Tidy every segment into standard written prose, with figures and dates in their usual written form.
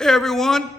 Hey everyone,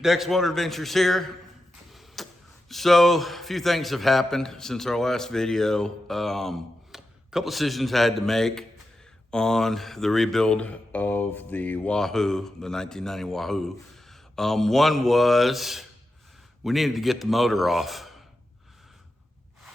Dex Water Adventures here. So a few things have happened since our last video. A couple decisions I had to make on the rebuild of the Wahoo, the 1990 Wahoo. One was we needed to get the motor off.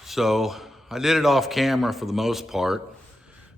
So I did it off camera for the most part.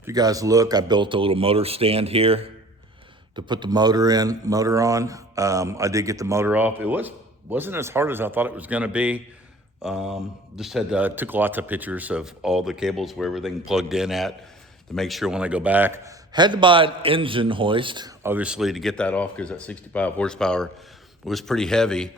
If you guys look, I built a little motor stand here to put the motor on. I did get the motor off. It wasn't as hard as I thought it was gonna be. Just took lots of pictures of all the cables where everything plugged in at to make sure when I go back. Had to buy an engine hoist, obviously, to get that off because that 65 horsepower was pretty heavy.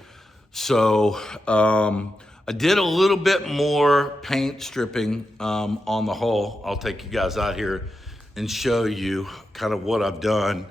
So I did a little bit more paint stripping on the hull. I'll take you guys out here and show you kind of what I've done.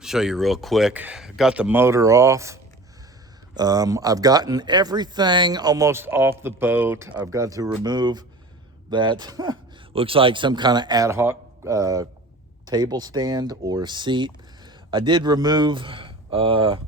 Show you real quick. Got the motor off. I've gotten everything almost off the boat. I've got to remove that looks like some kind of ad hoc table stand or seat. I did remove the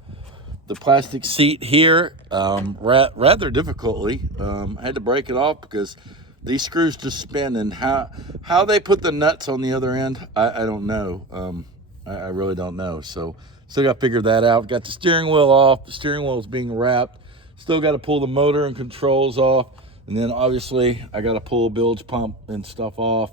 plastic seat here rather difficultly. I had to break it off because these screws just spin, and how they put the nuts on the other end, I don't know. I really don't know. So still got to figure that out. Got the steering wheel off. The steering wheel is being wrapped. Still got to pull the motor and controls off. And then obviously I got to pull bilge pump and stuff off.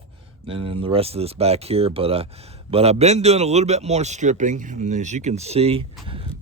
And then the rest of this back here. But I've been doing a little bit more stripping. And as you can see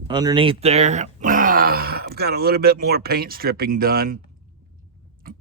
underneath there, I've got a little bit more paint stripping done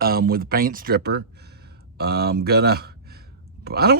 with the paint stripper. I don't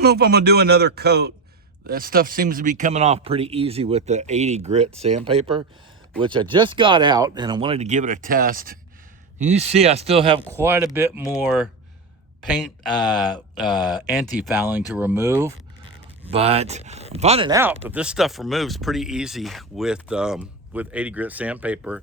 know if I'm gonna do another coat. That stuff seems to be coming off pretty easy with the 80 grit sandpaper, which I just got out and I wanted to give it a test. You see I still have quite a bit more paint anti-fouling to remove, but I'm finding out that this stuff removes pretty easy with 80 grit sandpaper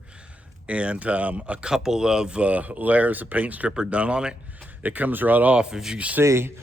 and a couple of layers of paint stripper done on it. It comes right off. As you see,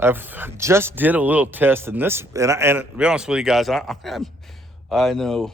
I've just did a little test in this, and to be honest with you guys, I know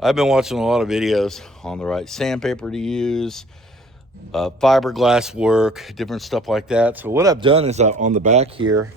I've been watching a lot of videos on the right sandpaper to use, fiberglass work, different stuff like that. So what I've done is on the back here,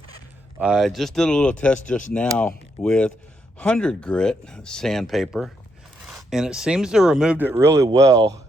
I just did a little test just now with 100 grit sandpaper, and it seems to have removed it really well.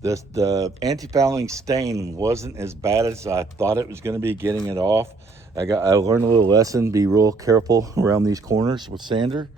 The anti-fouling stain wasn't as bad as I thought it was going to be getting it off. I learned a little lesson, be real careful around these corners with sander.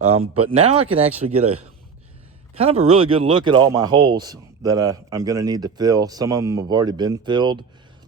But now I can actually get a kind of a really good look at all my holes that I'm going to need to fill. Some of them have already been filled.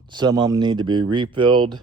Some of them need to be refilled,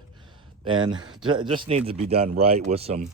and just needs to be done right with some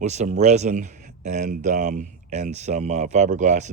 resin and some fiberglass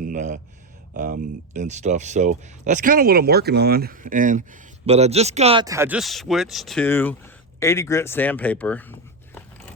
and stuff. So that's kind of what I'm working on. But I just switched to 80 grit sandpaper,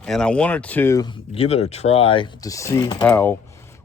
and I wanted to give it a try to see how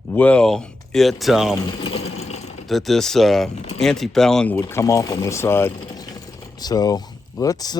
well it that this anti-fouling would come off on this side. So let's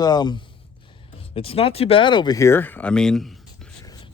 it's not too bad over here. I mean,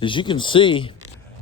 as you can see,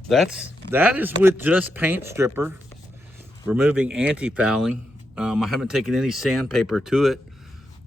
that is with just paint stripper removing anti-fouling. I haven't taken any sandpaper to it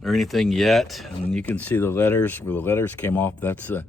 or anything yet. And you can see the letters, where the letters came off. That's the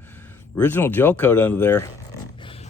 original gel coat under there.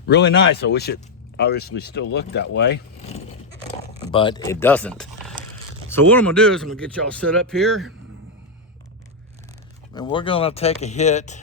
Really nice. I wish it obviously still looked that way, but it doesn't. So what I'm gonna do is I'm gonna get y'all set up here, and we're gonna take a hit.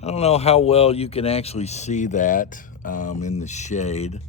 I don't know how well you can actually see that in the shade.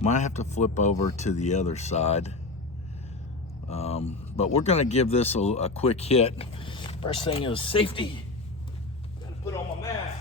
Might have to flip over to the other side. But we're gonna give this a quick hit. First thing is safety. Gotta put on my mask.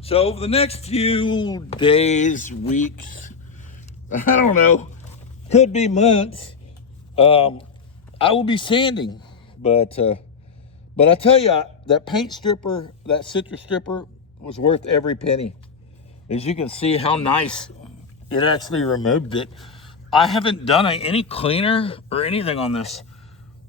So over the next few days, weeks, I don't know, could be months, I will be sanding. But I tell you, that paint stripper, that citrus stripper, was worth every penny. As you can see how nice it actually removed it. I haven't done any cleaner or anything on this.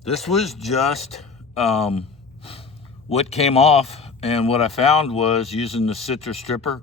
This was just what came off, and what I found was using the citrus stripper,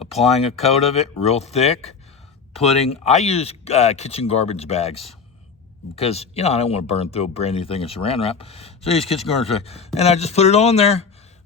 applying a coat of it real thick, I use kitchen garbage bags, because, you know, I don't want to burn through a brand new thing of saran wrap. So I use kitchen garbage bag, and I just put it on there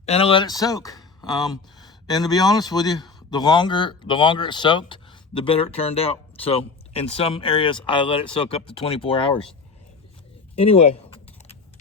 and I let it soak. And to be honest with you, the longer it soaked, the better it turned out. So in some areas, I let it soak up to 24 hours. Anyway,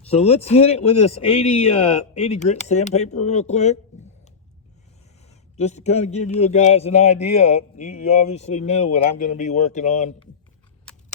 so let's hit it with this 80 grit sandpaper real quick. Just to kind of give you guys an idea. You obviously know what I'm going to be working on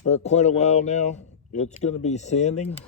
for quite a while now. It's going to be sanding.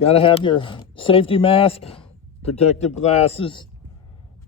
Got to have your safety mask, protective glasses.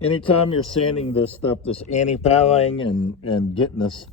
Anytime you're sanding this stuff, this anti-fouling and getting this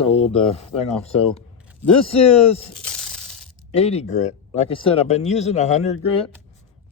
old thing off. So this is 80 grit. Like I said, I've been using 100 grit.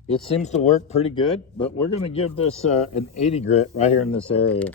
It seems to work pretty good, but we're going to give this an 80 grit right here in this area.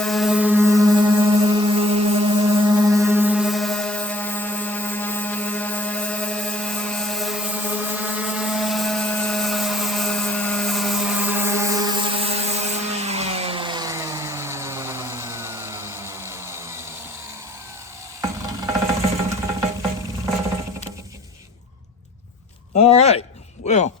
All right, well,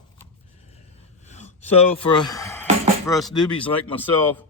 so for us newbies like myself,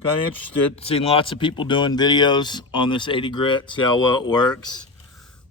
kind of interested, seen lots of people doing videos on this 80 grit, see how well it works.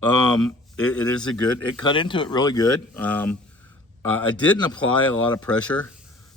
It is it cut into it really good. I didn't apply a lot of pressure,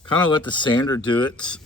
kind of let the sander do its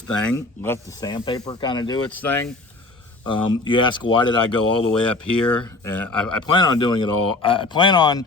thing, let the sandpaper kind of do its thing. You ask, why did I go all the way up here? And I plan on doing it all. I plan on,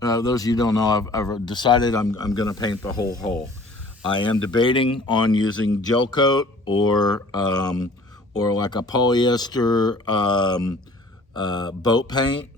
those of you who don't know, I've decided I'm going to paint the whole hull. I am debating on using gel coat or like a polyester boat paint.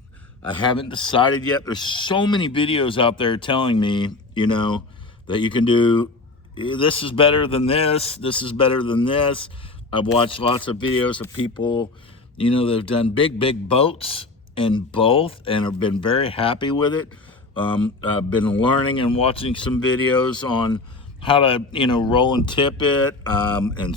I haven't decided yet. There's so many videos out there telling me, you know, that you can do, this is better than this is better than this. I've watched lots of videos of people, you know, that have done big boats in both and have been very happy with it. I've been learning and watching some videos on how to, you know, roll and tip it and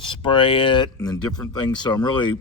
spray it and then different things. So I'm really, you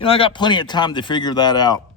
know, I got plenty of time to figure that out,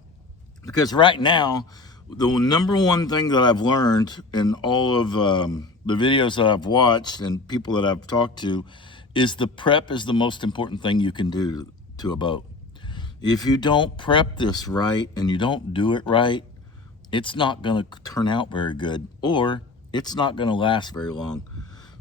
because right now, the number one thing that I've learned in all of the videos that I've watched and people that I've talked to is the prep is the most important thing you can do to a boat. If you don't prep this right and you don't do it right, it's not going to turn out very good, or it's not going to last very long.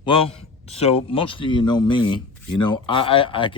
Well, so most of you know me, you know, I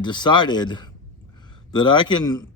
decided that I can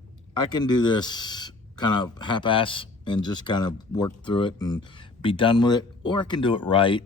do this kind of half-ass and just kind of work through it and be done with it, or I can do it right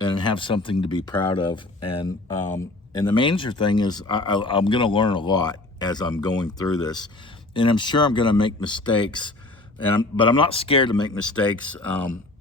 and have something to be proud of. And the major thing is I'm going to learn a lot as I'm going through this, and I'm sure I'm going to make mistakes, but I'm not scared to make mistakes.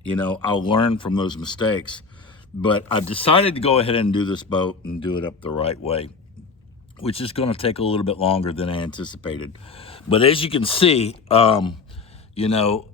You know, I'll learn from those mistakes. But I decided to go ahead and do this boat and do it up the right way, which is going to take a little bit longer than I anticipated. But as you can see, you know,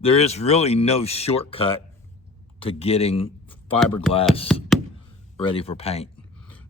there is really no shortcut to getting fiberglass ready for paint.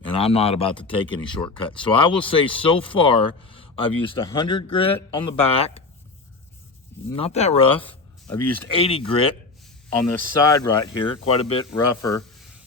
And I'm not about to take any shortcuts. So I will say so far, I've used 100 grit on the back, not that rough. I've used 80 grit on this side right here, quite a bit rougher.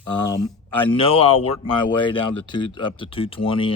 I know I'll work my way down to up to 220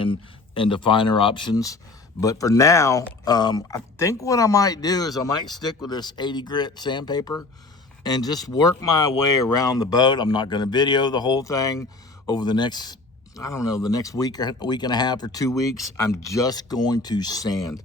and the finer options. But for now, I think what I might do is I might stick with this 80 grit sandpaper and just work my way around the boat. I'm not going to video the whole thing over the next, I don't know, the next week or week and a half or 2 weeks. I'm just going to sand.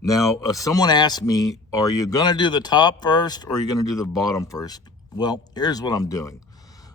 Now, someone asked me, are you going to do the top first or are you going to do the bottom first? Well, here's what I'm doing.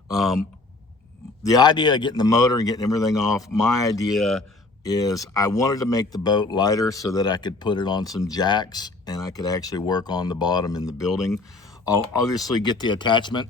The idea of getting the motor and getting everything off, my idea is I wanted to make the boat lighter so that I could put it on some jacks and I could actually work on the bottom in the building. I'll obviously get the attachment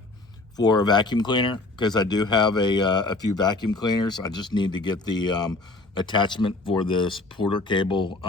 for a vacuum cleaner because I do have a few vacuum cleaners. I just need to get the attachment for this Porter cable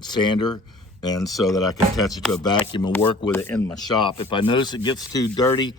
sander, and so that I can attach it to a vacuum and work with it in my shop. If I notice it gets too dirty,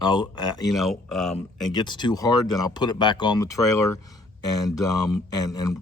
I'll and gets too hard, then I'll put it back on the trailer and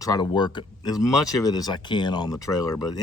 try to work as much of it as I can on the trailer. But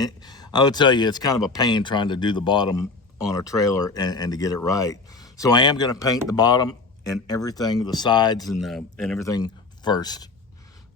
I would tell you, it's kind of a pain trying to do the bottom on a trailer and to get it right. So I am going to paint the bottom and everything, the sides and everything first.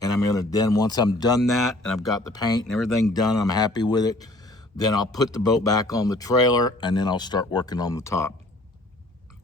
And I'm gonna, then once I'm done that and I've got the paint and everything done, I'm happy with it, then I'll put the boat back on the trailer and then I'll start working on the top.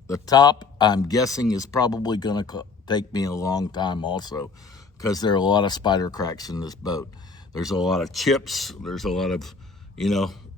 The top, I'm guessing, is probably gonna take me a long time also, because there are a lot of spider cracks in this boat. There's a lot of chips, there's a lot of,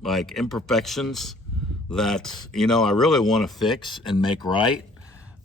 like imperfections that, I really wanna fix and make right.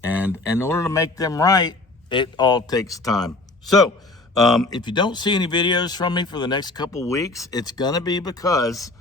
And in order to make them right, it all takes time. So, if you don't see any videos from me for the next couple weeks, it's gonna be because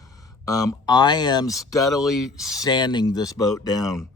I am steadily sanding this boat down.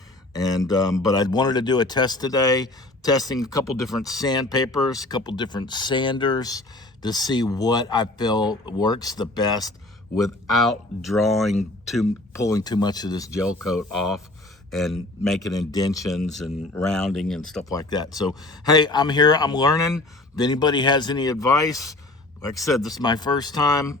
And but I wanted to do a test today, testing a couple different sandpapers, a couple different sanders to see what I feel works the best without pulling too much of this gel coat off and making indentions and rounding and stuff like that. So, hey, I'm here, I'm learning. If anybody has any advice, like I said, this is my first time.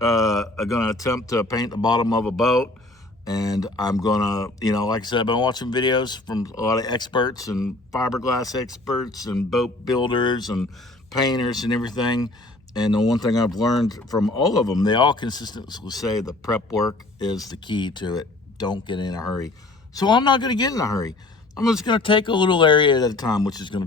I'm gonna attempt to paint the bottom of a boat. And I'm gonna, like I said, I've been watching videos from a lot of experts and fiberglass experts and boat builders and painters and everything. And the one thing I've learned from all of them, they all consistently say the prep work is the key to it. Don't get in a hurry. So I'm not gonna get in a hurry. I'm just gonna take a little area at a time, which is gonna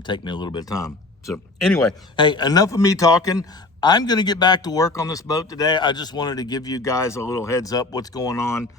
take me a little bit of time. So anyway, hey, enough of me talking. I'm gonna get back to work on this boat today. I just wanted to give you guys a little heads up what's going on.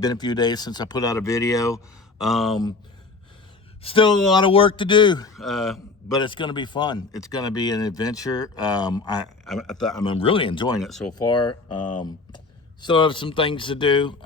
Been a few days since I put out a video. Still a lot of work to do, but it's going to be fun. It's going to be an adventure. I'm really enjoying it so far. Still have some things to do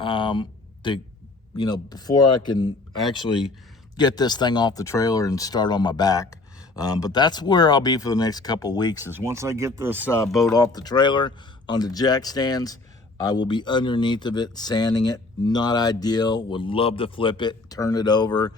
before I can actually get this thing off the trailer and start on my back. But that's where I'll be for the next couple of weeks, is once I get this boat off the trailer on the jack stands, I will be underneath of it, sanding it. Not ideal, would love to flip it, turn it over,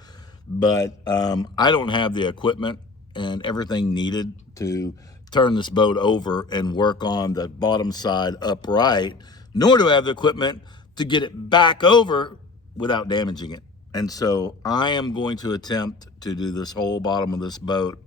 but I don't have the equipment and everything needed to turn this boat over and work on the bottom side upright, nor do I have the equipment to get it back over without damaging it. And so I am going to attempt to do this whole bottom of this boat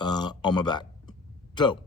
on my back. So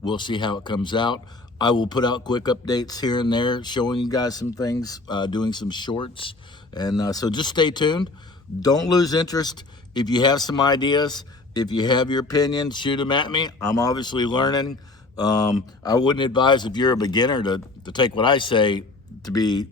we'll see how it comes out. I will put out quick updates here and there, showing you guys some things, doing some shorts. And so just stay tuned. Don't lose interest. If you have some ideas, if you have your opinions, shoot them at me. I'm obviously learning. I wouldn't advise, if you're a beginner, to take what I say to be,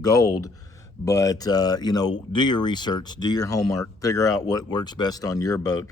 gold. But, do your research, do your homework, figure out what works best on your boat.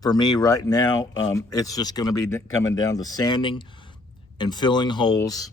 For me right now, it's just going to be coming down to sanding and filling holes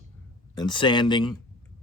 and sanding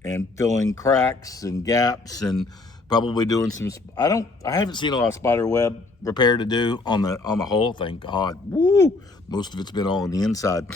and filling cracks and gaps and Probably doing some, I haven't seen a lot of spider web repair to do on the hull, thank God. Woo! Most of it's been all on the inside.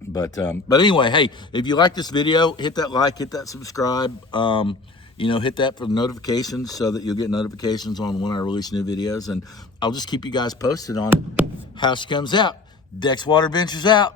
But anyway, hey, if you like this video, hit that like, hit that subscribe, you know, hit that for notifications so that you'll get notifications on when I release new videos. And I'll just keep you guys posted on how she comes out. Dex Water Benches out.